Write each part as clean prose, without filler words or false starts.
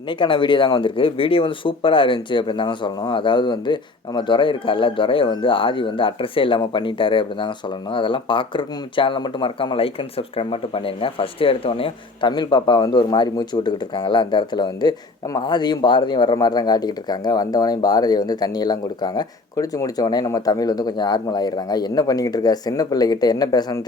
இன்றைக்கான வீடியோ தாங்க வந்திருக்கு. வீடியோ வந்து சூப்பராக இருந்துச்சு அப்படின்னு தாங்க சொல்லணும். அதாவது வந்து நம்ம துரை இருக்கார்ல, துரைய வந்து ஆதி வந்து அட்ரஸே இல்லாமல் பண்ணிட்டாரு அப்படின்னு தாங்க சொல்லணும். அதெல்லாம் பார்க்குறக்கு சேனலை மட்டும் மறக்காமல் லைக் அண்ட் சப்ஸ்கிரைப் மட்டும் பண்ணிடுங்க. ஃபஸ்ட்டு எடுத்தோடனே தமிழ் பாப்பா வந்து ஒரு மாதிரி மூச்சு விட்டுக்கிட்டு இருக்காங்கல்ல, அந்த இடத்துல வந்து நம்ம ஆதியும் பாரதியும் வர்ற மாதிரி தான் காட்டிக்கிட்டு இருக்காங்க. வந்தவொடனே பாரதி வந்து தண்ணியெல்லாம் கொடுக்காங்க. குடிச்சு முடிச்ச உடனே நம்ம தமிழ் வந்து கொஞ்சம் நார்மல் ஆகிடுறாங்க. என்ன பண்ணிக்கிட்டு இருக்க, சின்ன பிள்ளைகிட்ட என்ன பேசணும்னு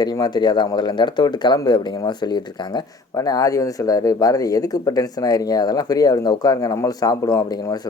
தெரியுமா தெரியாதா, முதல்ல இந்த இடத்த விட்டு கிளம்பு அப்படிங்கிற மாதிரி சொல்லிட்டு இருக்காங்க. உடனே ஆதி வந்து சொல்கிறாரு, பாரதி எதுக்கு இப்போ டென்ஷன் ஆகிறீங்க, அதெல்லாம் ஃப்ரீயாக விடுங்க, உட்காருங்க, நம்மளும் சாப்பிடுவோம் அப்படிங்கிற மாதிரி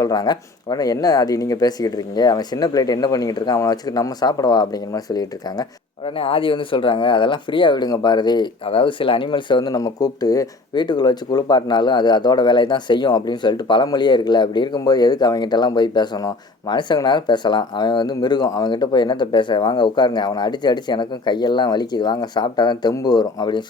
சொல்கிறாங்க. உடனே என்ன ஆதி நீங்கள் பேசிக்கிட்டு இருக்கீங்க, அவன் சின்ன பிள்ளைகிட்ட என்ன பண்ணிக்கிட்டு இருக்கான், அவனை வச்சுக்கிட்டு நம்ம சாப்பிடவா அப்படிங்கிற மாதிரி சொல்லிட்டு இருக்காங்க. உடனே ஆதி வந்து சொல்கிறாங்க, அதெல்லாம் ஃப்ரீயாக விடுங்க பாரதி, அதாவது சில அனிமல்ஸை வந்து நம்ம கூப்பிட்டு வீட்டுக்குள்ளே வச்சு குளிப்பாட்டினாலும் அது அதோட வேலையை தான் செய்யும் அப்படின்னு சொல்லிட்டு பழமொழியே இருக்குல்ல. அப்படி இருக்கும்போது எதுக்கு அவங்ககிட்டலாம் போய் பேசணும், மனுஷங்கனாலும் பேசலாம், அவன் வந்து மிருகம், அவங்ககிட்ட போய் என்னத்தை பேச, வாங்க உட்காருங்க, அவனை அடித்து எனக்கும் கையெல்லாம் வலிக்குது, வாங்க சாப்பிட்டா தான் தெம்பு வரும் அப்படின்னு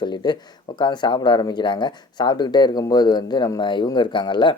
சொல்லிட்டு உட்காந்து சாப்பிட ஆரம்பிக்கிறாங்க. சாப்பிட்டுக்கிட்டே இருக்கும்போது வந்து நம்ம இவங்க இருக்காங்கல்ல,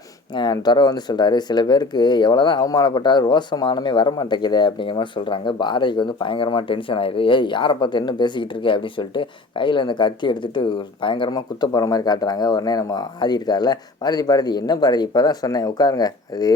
துரை வந்து சொல்கிறாரு, சில பேருக்கு எவ்வளோ தான் அவமானப்பட்டாலும் ரோசமானமே வரமாட்டேங்குது அப்படிங்கிற மாதிரி சொல்கிறாங்க. பாரதிக்கு வந்து பயங்கரமாக டென்ஷன் ஆயிடுது. ஏய் யாரை பார்த்து என்ன பேசிக்கிட்டு இருக்கு அப்படின்னு சொல்லிட்டு கையில் அந்த கத்தி எடுத்துகிட்டு பயங்கரமாக குத்த போகிற மாதிரி காட்டுறாங்க. உடனே நம்ம ஆதி இருக்கார்ல, பாரதி என்ன பாரதி இப்போ தான் சொன்னேன் உட்காருங்க, அது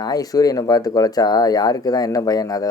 நாய் சூரியனை பார்த்து குலைச்சா யாருக்கு தான் என்ன பயன், அது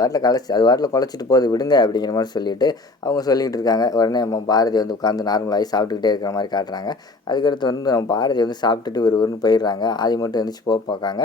வாட்டில் குலைச்சிட்டு போகுது விடுங்க அப்படிங்கிற மாதிரி சொல்லிட்டு அவங்க சொல்லிகிட்டு இருக்காங்க. உடனே நம்ம பாரதி வந்து உட்காந்து நார்மலாகி சாப்பிட்டுக்கிட்டே இருக்கிற மாதிரி காட்டுறாங்க. அதுக்கடுத்து வந்து நம்ம பாரதி வந்து சாப்பிட்டுட்டு ஒருவருன்னு போயிடுறாங்க. ஆதி மட்டும் எழுந்திரிச்சு பார்க்காங்க.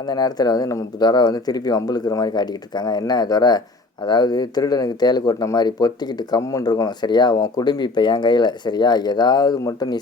அந்த நேரத்தில் வந்து நம்ம துரை வந்து திருப்பி வம்புழுக்கிற மாதிரி காட்டிக்கிட்டு இருக்காங்க. என்ன துரை, அதாவது திருடனுக்கு தேள் கொட்டின மாதிரி பொத்திக்கிட்டு கம்முன்னு இருக்கணும் சரியா, உன் குடும்பி இப்போ என் கையில் சரியா, ஏதாவது மட்டும் நீ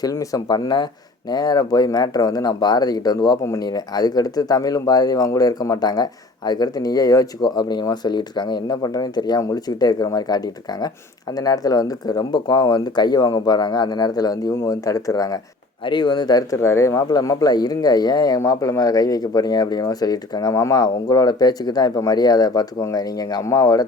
சில்மிஷம் பண்ண நேராக போய் மேட்ரை வந்து நான் பாரதிக்கிட்ட வந்து ஓப்பன் பண்ணிடுவேன். அதுக்கடுத்து தமிழும் பாரதியும் அவங்க கூட இருக்க மாட்டாங்க, அதுக்கடுத்து நீயே யோசிச்சுக்கோ அப்படிங்கிற மாதிரி சொல்லிகிட்டு இருக்காங்க. என்ன பண்ணுறேன்னு தெரியாமல் முழிச்சுக்கிட்டே இருக்கிற மாதிரி காட்டிகிட்டு இருக்காங்க. அந்த நேரத்தில் வந்து ரொம்ப கோவம் வந்து கையை வாங்க போகிறாங்க. அந்த நேரத்தில் வந்து இவங்க வந்து தடுத்துடுறாங்க. அறிவு வந்து தடுத்துடுறாரு. மாப்பிள்ளை இருங்க, ஏன் என் மாப்பிள்ளை மேலே கை வைக்க போகிறீங்க அப்படிங்கிற மாதிரி சொல்லிட்டு இருக்காங்க. மாமா உங்களோட பேச்சுக்கு தான் இப்போ மரியாதை பார்த்துக்கோங்க, நீங்கள் எங்கள் அம்மாவோட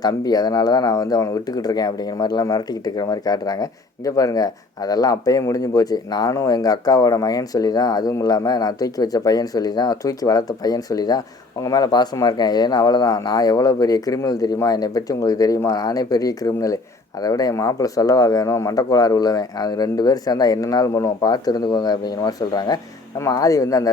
தம்பி, அதனால தான் நான் வந்து அவனை விட்டுக்கிட்டு இருக்கேன் அப்படிங்கிற மாதிரிலாம் மிரட்டிக்கிட்டு இருக்கிற மாதிரி காட்டுறாங்க. இங்கே பாருங்கள், அதெல்லாம் அப்போயே முடிஞ்சு போச்சு. நானும் எங்கள் அக்காவோட மகன் சொல்லி தான், அதுவும் இல்லாமல் நான் தூக்கி வச்ச பையன் சொல்லி தான், தூக்கி வளர்த்த பையன் சொல்லி தான் உங்கள் மேலே பாசமாக இருக்கேன். ஏன்னா அவ்வளோதான், நான் எவ்வளோ பெரிய கிரிமினல் தெரியுமா, என்னை பற்றி உங்களுக்கு தெரியுமா, நானே பெரிய கிரிமினல், அதை விட என் மாப்பிள்ளை சொல்லவா வேணும், மண்டக்கோளாறு உள்ளவன், அது 2 பேர் சேர்ந்தால் என்னன்னாலும் பண்ணுவோம், பார்த்து இருந்துக்கோங்க அப்படிங்கிற மாதிரி சொல்கிறாங்க. நம்ம ஆதி வந்து அந்த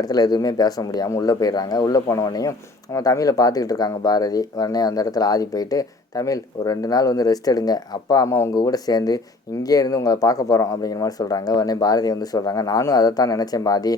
இடத்துல எதுவுமே பேச முடியாமல் உள்ளே போயிடுறாங்க. உள்ளே போனவொடனையும் அவங்க தமிழை பார்த்துக்கிட்டு இருக்காங்க பாரதி. உடனே அந்த இடத்துல ஆதி போயிட்டு, தமிழ் ஒரு 2 நாள் வந்து ரெஸ்ட் எடுங்க, அப்பா அம்மா உங்கள் கூட சேர்ந்து இங்கே இருந்து உங்களை பார்க்க போகிறோம் அப்படிங்கிற மாதிரி சொல்கிறாங்க. உடனே பாரதி வந்து சொல்கிறாங்க, நானும் அதை தான் நினச்சேன் பாதி,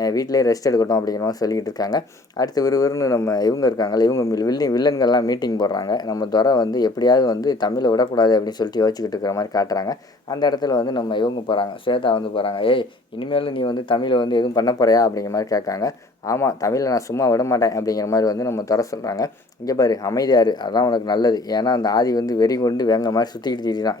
வீட்டிலே ரெஸ்ட் எடுக்கட்டும் அப்படிங்கிற மாதிரி சொல்லிக்கிட்டு இருக்காங்க. அடுத்து விறுவிறுன்னு நம்ம இவங்க இருக்காங்கல்ல, இவங்க வில்லன்கள்லாம் மீட்டிங் போடுறாங்க. நம்ம துரை வந்து எப்படியாவது வந்து தமிழை விடக்கூடாது அப்படின்னு சொல்லிட்டு யோசிச்சுக்கிட்டு இருக்கிற மாதிரி காட்டுறாங்க. அந்த இடத்துல வந்து நம்ம இவங்க போகிறாங்க, ஸ்வேதா வந்து போகிறாங்க. ஏய் இனிமேல் நீ வந்து தமிழை வந்து எதுவும் பண்ண போறியா அப்படிங்கிற மாதிரி கேட்காங்க. ஆமாம், தமிழை நான் சும்மா விட மாட்டேன் அப்படிங்கிற மாதிரி வந்து நம்ம துரை சொல்கிறாங்க. இங்கே பாரு அமைதியாரு, அதான் உனக்கு நல்லது, ஏன்னா அந்த ஆதி வந்து வெறி கொண்டு வேங்க மாதிரி சுற்றிக்கிட்டு திரிதான்,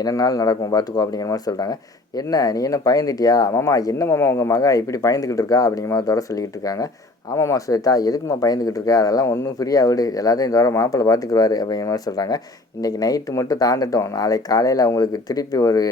என்னன்னாலும் நடக்கும் பார்த்துக்கோ அப்படிங்கிற மாதிரி சொல்கிறாங்க. என்ன நீ என்ன பயந்துட்டியா மாமா, என்ன மாமா உங்கள் மகா இப்படி பயந்துக்கிட்டு இருக்கா அப்படிங்கிற மாதிரி துரை சொல்லிக்கிட்டு இருக்காங்க. ஆமாம்மா ஸ்வேதா, எதுக்குமா பயந்துக்கிட்டு இருக்கா, அதெல்லாம் ஒன்றும் ஃப்ரீயாக விடு, எல்லாத்தையும் துரை மாப்பிள்ளை பார்த்துக்குருவாரு அப்படிங்கிற மாதிரி சொல்கிறாங்க. இன்றைக்கி நைட்டு மட்டும் தாண்டட்டும், நாளைக்கு காலையில் அவங்களுக்கு திருப்பி ஒரு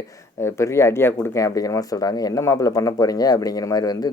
பெரிய அடியாக கொடுக்கேன் அப்படிங்கிற மாதிரி சொல்கிறாங்க. என்ன மாப்பிள்ளை பண்ண போகிறீங்க அப்படிங்கிற மாதிரி வந்து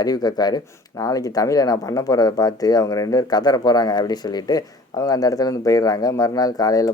அறிவு கேட்காரு. நாளைக்கு தமிழை நான் பண்ண போகிறத பார்த்து அவங்க 2 பேர் கதற போகிறாங்க அப்படின்னு சொல்லிட்டு அவங்க அந்த இடத்துலேருந்து போயிடுறாங்க. மறுநாள் காலையில்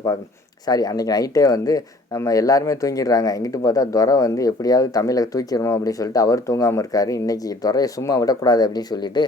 அன்றைக்கி நைட்டே வந்து நம்ம எல்லாருமே தூங்கிடுறாங்க. எங்கிட்டு பார்த்தா துரை வந்து எப்படியாவது தமிழை தூக்கிடணும் அப்படின்னு சொல்லிட்டு அவர் தூங்காமல் இருக்கார். இன்றைக்கி துரையை சும்மா விடக்கூடாது அப்படின்னு சொல்லிட்டு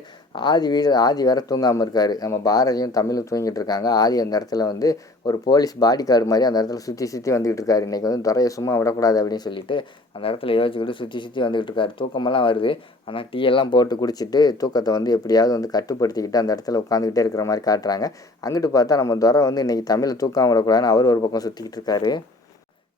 ஆதி வேறு தூங்காமல் இருக்கார். நம்ம பாரதியும் தமிழும் தூங்கிட்டு இருக்காங்க. ஆதி அந்த இடத்துல வந்து ஒரு போலீஸ் பாடி கார்டு மாதிரி அந்த இடத்துல சுற்றி வந்துக்கிட்டு இருக்காரு. இன்றைக்கி வந்து துரையை சும்மா விடக்கூடாது அப்படின்னு சொல்லிட்டு அந்த இடத்துல யோசிச்சுக்கிட்டு சுற்றி வந்துக்கிட்டு இருக்காரு. தூக்கமெல்லாம் வருது, ஆனால் டீ எல்லாம் போட்டு குடிச்சிட்டு தூக்கத்தை வந்து எப்படியாவது வந்து கட்டுப்படுத்திக்கிட்டு அந்த இடத்துல உட்காந்துக்கிட்டே இருக்கிற மாதிரி காட்டுறாங்க. அங்கிட்டு பார்த்தா நம்ம துரை வந்து இன்றைக்கி தமிழை தூக்காமல் விடக்கூடாதுன்னு அவர் ஒரு பக்கம் சுற்றிக்கிட்டு இருக்காரு.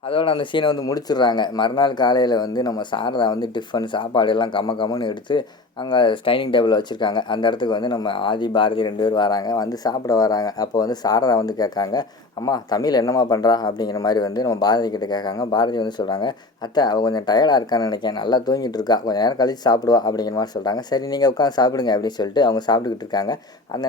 அதோட அந்த சீனை வந்து முடிச்சிடுறாங்க. மறுநாள் காலையில் வந்து நம்ம சாரதா வந்து டிஃபன் சாப்பாடு எல்லாம் கம்மன்னு எடுத்து அங்கே டைனிங் டேபிளில் வச்சுருக்காங்க. அந்த இடத்துக்கு வந்து நம்ம ஆதி பாரதி 2 பேர் வராங்க, வந்து சாப்பிட வராங்க. அப்போ வந்து சாரதா வந்து கேட்காங்க, அம்மா தமிழ் என்னம்மா பண்ணுறா அப்படிங்கிற மாதிரி வந்து நம்ம பாரதி கிட்ட கேட்காங்க. பாரதி வந்து சொல்கிறாங்க, அத்தை அவள் கொஞ்சம் டயர்டாக இருக்கான்னு நினைக்கிறேன், நல்லா தூங்கிட்டு இருக்கா, கொஞ்சம் நேரம் கழிச்சு சாப்பிடுவா அப்படிங்கிற மாதிரி சொல்கிறாங்க. சரி நீங்கள் உட்காந்து சாப்பிடுங்க அப்படின்னு சொல்லிட்டு அவங்க சாப்பிட்டுக்கிட்டு இருக்காங்க. அந்த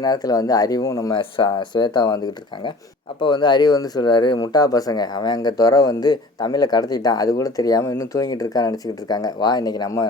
நேரத்தில் வந்து அறிவும் நம்ம ஸ்வேதா வந்துக்கிட்டு இருக்காங்க. அப்போ வந்து அறிவு வந்து சொல்கிறாரு, முட்டா பசங்க, அவன் அங்கே துரை வந்து தமிழை கடத்திட்டான், அது கூட தெரியாமல் இன்னும் தூங்கிட்டு இருக்கான்னு நினச்சிக்கிட்டு இருக்காங்க, வா இன்றைக்கி நம்ம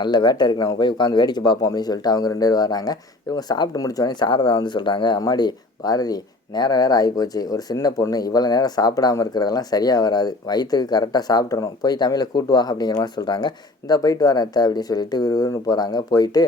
நல்ல வேட்டை இருக்குது, நம்ம போய் உட்காந்து வேடிக்கை பார்ப்போம் அப்படின்னு சொல்லிட்டு அவங்க 2 பேர் வராங்க. இவங்க சாப்பிட்டு முடிச்சோடனே சாரதா வந்து சொல்கிறாங்க, அம்மாடி பாரதி, நேரம் வேறு ஆகிப்போச்சு. ஒரு சின்ன பொண்ணு இவ்வளோ நேரம் சாப்பிடாம இருக்கிறதெல்லாம் சரியாக வராது. வயிற்றுக்கு கரெக்டாக சாப்பிட்றணும். போய் தமிழை கூட்டு வா அப்படிங்கிற மாதிரி சொல்கிறாங்க. இந்த போயிட்டு வரேன் அத்தை அப்படின்னு சொல்லிட்டு விறுவிறுன்னு போகிறாங்க. போயிட்டு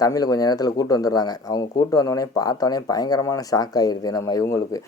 தமிழை கொஞ்சம் நேரத்தில் கூட்டு வந்துடுறாங்க. அவங்க கூட்டு வந்தோடனே பார்த்தோன்னே பயங்கரமான ஷாக் ஆகிடுது நம்ம இவங்களுக்கு.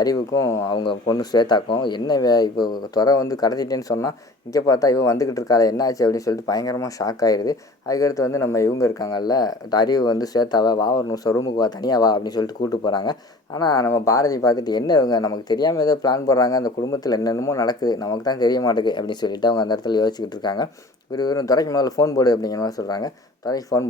அறிவுக்கும் அவங்க பொண்ணு ஸ்வேதாக்கும். என்ன இப்போ துறை வந்து கடத்திட்டேன்னு சொன்னால் இங்கே பார்த்தா இவன் வந்துக்கிட்டு இருக்காளே என்னாச்சு அப்படின்னு சொல்லிட்டு பயங்கரமாக ஷாக் ஆகிடுது. அதுக்கடுத்து வந்து நம்ம இவங்க இருக்காங்கல்ல, அறிவு வந்து ஸ்வேதாவை வா ஒரு நிமிஷம் ரூமுக்கு வா, தனியாக வா அப்படின்னு சொல்லிட்டு கூப்பிட்டு போகிறாங்க. ஆனால் நம்ம பாரதி பார்த்துட்டு என்ன இவங்க நமக்கு தெரியாமல் ஏதோ பிளான் போடுறாங்க, அந்த குடும்பத்தில் என்னென்னமோ நடக்குது, நமக்கு தான் தெரிய மாட்டேங்குது அப்படின்னு சொல்லிட்டு அவங்க அந்த இடத்துல யோசிச்சுக்கிட்டு இருக்காங்க. வெறும் துறைக்கு முதல்ல ஃபோன் போடு அப்படிங்கிற மாதிரி சொல்கிறாங்க. துறைக்கு ஃபோன்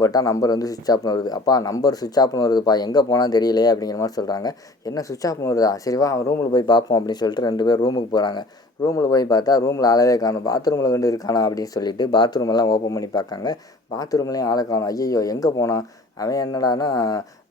போட்டால் நம்பர் வந்து சுவிட்ச் ஆஃப்னு வருது. அப்பா நம்பர் சுவிட்ச் ஆஃப்னு வருதுப்பா, எங்கே போனால் தெரியலையே அப்படிங்கிற மாதிரி சொல்கிறாங்க. என்ன சுவிட்ச் ஆஃப்னு வருதா, சரி வா ரூமில் போய் பார்ப்போம் அப்படின்னு சொல்லிட்டு 2 பேர் ரூமுக்கு போகிறாங்க. ரூமில் போய் பார்த்தா ரூமில் ஆளவே காணும். பாத்ரூமில் வந்து இருக்கானா அப்படின்னு சொல்லிட்டு பாத்ரூம் எல்லாம் ஓப்பன் பண்ணி பார்க்காங்க. பாத்ரூம்லேயும் ஆளை காணும். ஐயோ எங்கே போனான் அவன், என்னடானா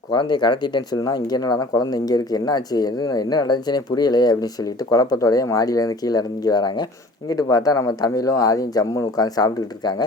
குழந்தைய கடத்திட்டேன்னு சொல்லினா இங்கே என்னடானா குழந்தை இங்கே இருக்குது, என்னாச்சு என்ன நடந்துச்சுன்னே புரியலையே அப்படின்னு சொல்லிட்டு குழப்பத்தோடையே மாடியிலேருந்து கீழே இறங்கி வராங்க. இங்கிட்டு பார்த்தா நம்ம தமிழும் ஆதியும் ஜம்முன்னு உட்காந்து சாப்பிட்டுக்கிட்டு இருக்காங்க.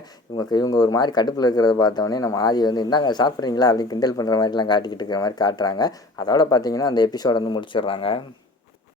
இவங்க ஒரு மாதிரி கடுப்பில் இருக்கிறத பார்த்தோன்னே நம்ம ஆதி வந்து இந்தாங்க சாப்பிட்றீங்களா அப்படின்னு கிண்டல் பண்ணுற மாதிரிலாம் காட்டிக்கிட்டு இருக்கிற மாதிரி காட்டுறாங்க. அதோட பார்த்தீங்கன்னா அந்த எபிசோட வந்து முடிச்சிடுறாங்க.